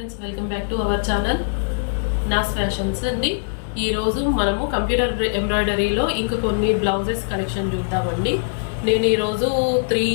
Friends, welcome back to our channel Nas fashions అండి. ఈరోజు మనము కంప్యూటర్ ఎంబ్రాయిడరీలో ఇంక కొన్ని బ్లౌజెస్ కలెక్షన్ చూద్దామండి. నేను ఈరోజు 3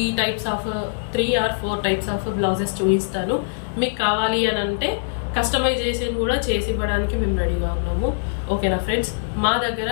or 4 టైప్స్ ఆఫ్ బ్లౌజెస్ చూపిస్తాను. మీకు కావాలి అని అంటే కస్టమైజేషన్ కూడా చేసి ఇవ్వడానికి మేము రెడీగా ఉన్నాము. ఓకేనా ఫ్రెండ్స్, మా దగ్గర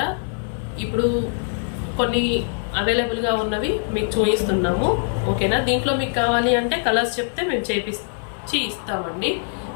ఇప్పుడు కొన్ని అవైలబుల్గా ఉన్నవి మీకు చూపిస్తున్నాము. ఓకేనా, దీంట్లో మీకు కావాలి అంటే కలర్స్ చెప్తే మేము చేపించి ఇస్తామండి.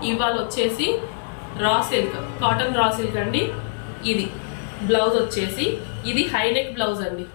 ఇవాళ వచ్చేసి raw silk, cotton raw silk అండి. ఇది బ్లౌజ్ వచ్చేసి ఇది హైనెక్ బ్లౌజ్ అండి.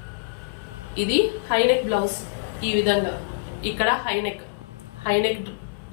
ఇది హైనెక్ బ్లౌజ్. ఈ విధంగా ఇక్కడ హైనెక్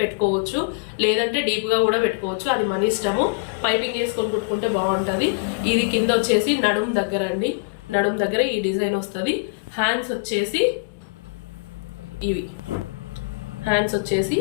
పెట్టుకోవచ్చు, లేదంటే డీప్గా కూడా పెట్టుకోవచ్చు, అది మన ఇష్టము. పైపింగ్ వేసుకొని కుట్టుకుంటే బాగుంటుంది. ఇది కింద వచ్చేసి నడుము దగ్గర అండి, నడుము దగ్గర ఈ డిజైన్ వస్తుంది. హ్యాండ్స్ వచ్చేసి ఇవి, హ్యాండ్స్ వచ్చేసి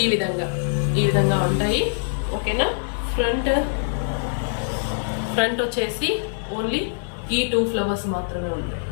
ఈ విధంగా ఉంటాయి. ఓకేనా, ఫ్రంట్ వచ్చేసి ఓన్లీ ఈ 2 ఫ్లవర్స్ మాత్రమే ఉంటాయి.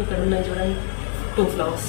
ఇక్కడ ఉన్నాయి చూడండి, 2 ఫ్లవర్స్.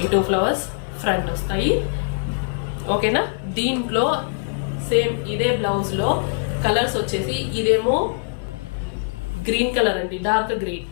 ఈ 2 ఫ్లవర్స్ ఫ్రంట్ వస్తాయి. ఓకేనా, దీంట్లో సేమ్ ఇదే బ్లౌజ్లో కలర్స్ వచ్చేసి ఇదేమో గ్రీన్ కలర్ అండి, డార్క్ గ్రీన్,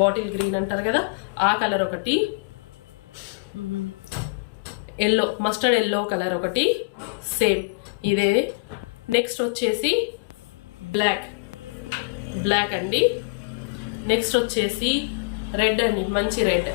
బాటిల్ గ్రీన్ అంటారు కదా, ఆ కలర్ ఒకటి, ఎల్లో, మస్టర్డ్ ఎల్లో కలర్ ఒకటి, సేమ్ ఇదే. నెక్స్ట్ వచ్చేసి బ్లాక్ అండి. నెక్స్ట్ వచ్చేసి రెడ్ అండి, మంచి రెడ్.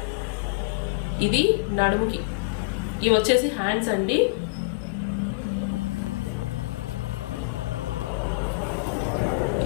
ఇది నడుముకి. ఇవి వచ్చేసి హ్యాండ్స్ అండి.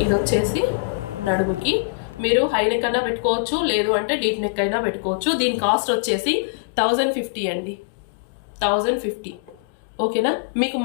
ఇది వచ్చేసి నడుముకి. మీరు హై నెక్ అయినా పెట్టుకోవచ్చు, లేదు అంటే డీప్ నెక్ అయినా పెట్టుకోవచ్చు. దీని కాస్ట్ వచ్చేసి 1050 అండి, 1050. ఓకేనా, మీకు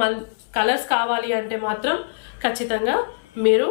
కలర్స్ కావాలి అంటే మాత్రం ఖచ్చితంగా మీరు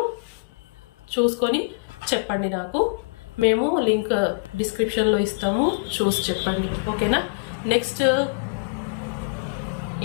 చూసుకొని చెప్పండి నాకు. మేము లింక్ డిస్క్రిప్షన్లో ఇస్తాము, చూసి చెప్పండి. ఓకేనా, నెక్స్ట్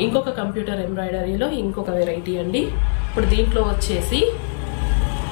ఇంకొక కంప్యూటర్ ఎంబ్రాయిడరీలో ఇంకొక వెరైటీ అండి. ఇప్పుడు దీంట్లో వచ్చేసి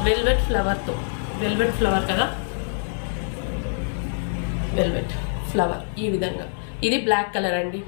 వెల్వెట్ ఫ్లవర్ కదా, వెల్వెట్ ఫ్లవర్ ఈ విధంగా. ఇది బ్లాక్ కలర్ అండి,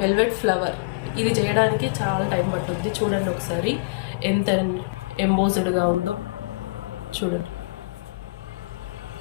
వెల్వెట్ ఫ్లవర్. ఇది చేయడానికి చాలా టైం పట్టుద్ది. చూడండి ఒకసారి ఎంత ఎంబోజ్డ్గా ఉందో చూడండి,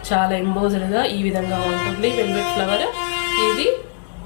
చాలా ఎంబోజ్డ్గా ఈ విధంగా ఉంటుంది వెల్వెట్ ఫ్లవర్. ఇది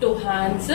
2 హ్యాండ్స్,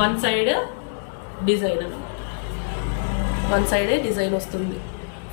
1 సైడ్ డిజైన్ అన్నమాట, 1 సైడే డిజైన్ వస్తుంది.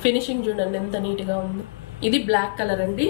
ఫినిషింగ్ చూడండి ఎంత నీట్గా ఉంది. ఇది బ్లాక్ కలర్ అండి.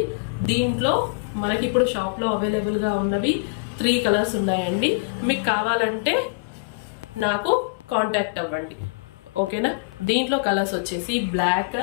దీంట్లో మనకి ఇప్పుడు షాప్లో అవైలబుల్గా ఉన్నవి 3 కలర్స్ ఉన్నాయండి. మీకు కావాలంటే నాకు కాంటాక్ట్ అవ్వండి. ఓకేనా, దీంట్లో కలర్స్ వచ్చేసి బ్లాక్,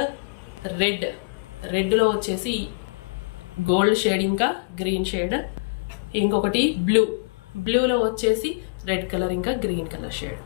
రెడ్లో వచ్చేసి గోల్డ్ షేడ్, ఇంకా గ్రీన్ షేడ్, ఇంకొకటి బ్లూలో వచ్చేసి రెడ్ కలర్, ఇంకా గ్రీన్ కలర్ షేడ్.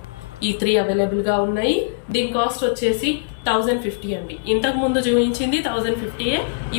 ఈ 3 అవైలబుల్గా ఉన్నాయి. దీని కాస్ట్ వచ్చేసి 1050 అండి. ఇంతకు ముందు చూపించింది 1050,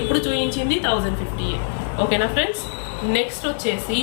ఇప్పుడు చూపించింది 1050. ఓకేనా ఫ్రెండ్స్, నెక్స్ట్ వచ్చేసి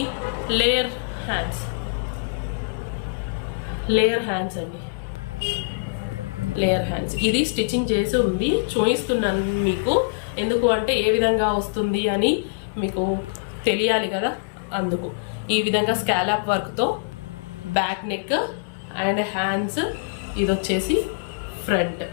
లేయర్ హ్యాండ్స్ అండి. లేయర్ హ్యాండ్స్ ఇది స్టిచ్చింగ్ చేసి ఉంది, చూపిస్తున్నాను మీకు. ఎందుకు అంటే ఏ విధంగా వస్తుంది అని మీకు తెలియాలి కదా, అందుకు. ఈ విధంగా స్కాలప్ వర్క్తో బ్యాక్ నెక్ అండ్ హ్యాండ్స్, ఇది వచ్చేసి ఫ్రంట్.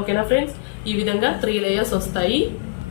ఓకేనా ఫ్రెండ్స్, ఈ విధంగా 3 లేయర్స్ వస్తాయి.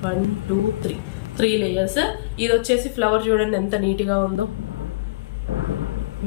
1 2 3 లేయర్స్. ఇది వచ్చేసి ఫ్లవర్ చూడండి ఎంత నీట్గా ఉందో.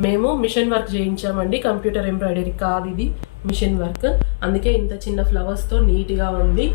మేము మిషన్ వర్క్ చేయించామండి, కంప్యూటర్ ఎంబ్రాయిడరీ కాదు, ఇది మిషన్ వర్క్. అందుకే ఇంత చిన్న ఫ్లవర్స్తో నీట్గా ఉంది.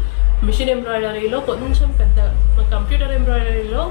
మిషన్ ఎంబ్రాయిడరీలో కొంచెం పెద్ద, కంప్యూటర్ ఎంబ్రాయిడరీలో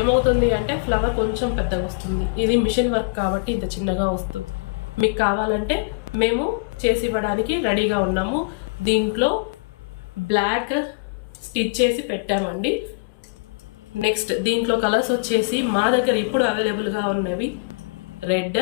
ఏమవుతుంది అంటే ఫ్లవర్ కొంచెం పెద్దగా వస్తుంది. ఇది మిషన్ వర్క్ కాబట్టి ఇంత చిన్నగా వస్తుంది. మీకు కావాలంటే మేము చేసి ఇవ్వడానికి రెడీగా ఉన్నాము. దీంట్లో బ్లాక్ స్టిచ్ చేసి పెట్టామండి. నెక్స్ట్ దీంట్లో కలర్స్ వచ్చేసి మా దగ్గర ఇప్పుడు అవైలబుల్గా ఉన్నవి రెడ్,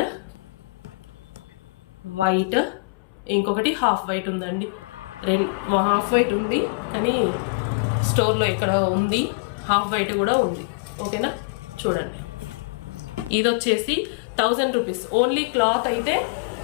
వైట్, ఇంకొకటి హాఫ్ వైట్ ఉందండి. హాఫ్ వైట్ ఉంది కానీ స్టోర్లో ఇక్కడ ఉంది, హాఫ్ వైట్ కూడా ఉంది. ఓకేనా, చూడండి. ఇది వచ్చేసి 1000 రూపీస్. ఓన్లీ క్లాత్ అయితే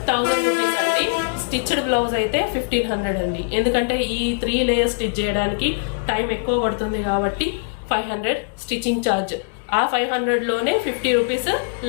1000 రూపీస్ అండి. స్టిచ్డ్ బ్లౌజ్ అయితే 1500 అండి. ఎందుకంటే ఈ 3 లేయర్స్ స్టిచ్ చేయడానికి టైం ఎక్కువ పడుతుంది కాబట్టి 500 స్టిచ్చింగ్ ఛార్జ్. ఆ 500లోనే 50 రూపీస్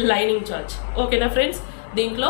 లైనింగ్ ఛార్జ్. ఓకేనా ఫ్రెండ్స్, దీంట్లో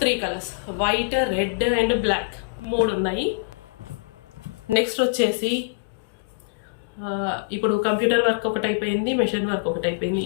3 colours, white, red and black 3 ఉన్నాయి. నెక్స్ట్ వచ్చేసి ఇప్పుడు కంప్యూటర్ వర్క్ ఒకటి అయిపోయింది, మెషిన్ వర్క్ ఒకటి అయిపోయింది.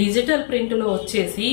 డిజిటల్ ప్రింట్లో వచ్చేసి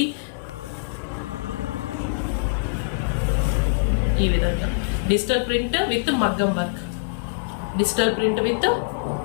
ఈ విధంగా డిజిటల్ ప్రింట్ విత్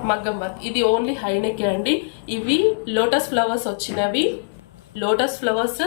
మగ్గం వర్క్. ఇది ఓన్లీ హై నెక్ అండి. ఇవి లోటస్ ఫ్లవర్స్ వచ్చినవి. లోటస్ ఫ్లవర్స్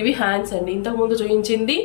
ఇవి హ్యాండ్స్ అండి. ఇంతకుముందు చూపించింది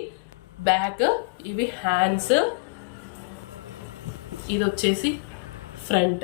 బ్యాక్, ఇవి హ్యాండ్స్. ఇది వచ్చేసి ఫ్రంట్.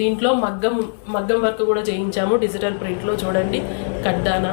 దీంట్లో మగ్గం వర్క్ కూడా చేయించాము డిజిటల్ ప్రింట్లో. చూడండి, కడ్డానా,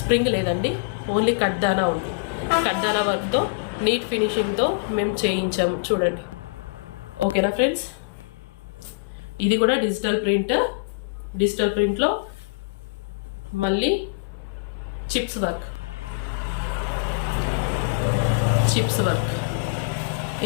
స్ప్రింగ్ లేదండి, ఓన్లీ కడ్డానా ఉంది. కడ్డానా వర్క్తో నీట్ ఫినిషింగ్తో మేము చేయించాము. చూడండి, ఓకేనా ఫ్రెండ్స్. ఇది కూడా డిజిటల్ ప్రింట్లో మళ్ళీ చిప్స్ వర్క్.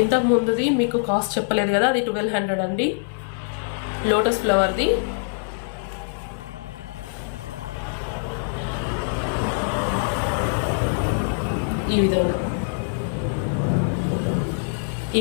ఇంతకు ముందుది మీకు కాస్ట్ చెప్పలేదు కదా, అది 1200 అండి. లోటస్ ఫ్లవర్ది. ఈ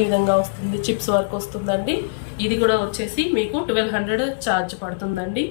విధంగా వస్తుంది, చిప్స్ వర్క్ వస్తుందండి. ఇది కూడా వచ్చేసి మీకు 1200 ఛార్జ్ పడుతుందండి.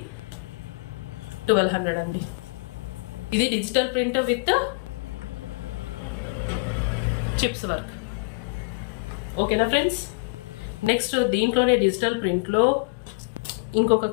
1200 అండి. ఇది digital print with chips work. ఓకేనా ఫ్రెండ్స్. నెక్స్ట్ దీంట్లోనే డిజిటల్ ప్రింట్లో ఇంకొక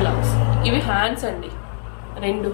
బ్లౌజ్. ఇవి హ్యాండ్స్ అండి 2.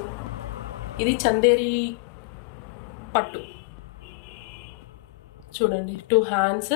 ఇది చందేరి పట్టు. చూడండి, 2 హ్యాండ్స్.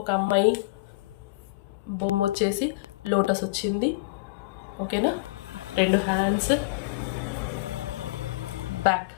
ఒక అమ్మాయి బొమ్మ వచ్చేసి లోటస్ వచ్చింది. ఓకేనా. 2 హ్యాండ్స్, బ్యాక్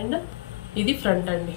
అండ్ ఇది ఫ్రంట్ అండి.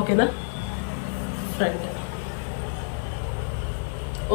ఓకేనా, ఫ్రంట్.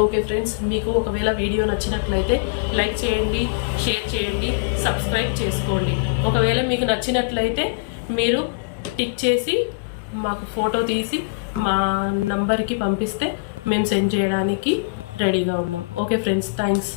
ఓకే ఫ్రెండ్స్, మీకు ఒకవేళ వీడియో నచ్చినట్లయితే లైక్ చేయండి, షేర్ చేయండి, సబ్స్క్రైబ్ చేసుకోండి. ఒకవేళ మీకు నచ్చినట్లయితే మీరు టిక్ చేసి మాకు ఫోటో తీసి మా నంబర్కి పంపిస్తే మేము సెండ్ చేయడానికి రెడీగా ఉన్నాం. Okay friends, thanks.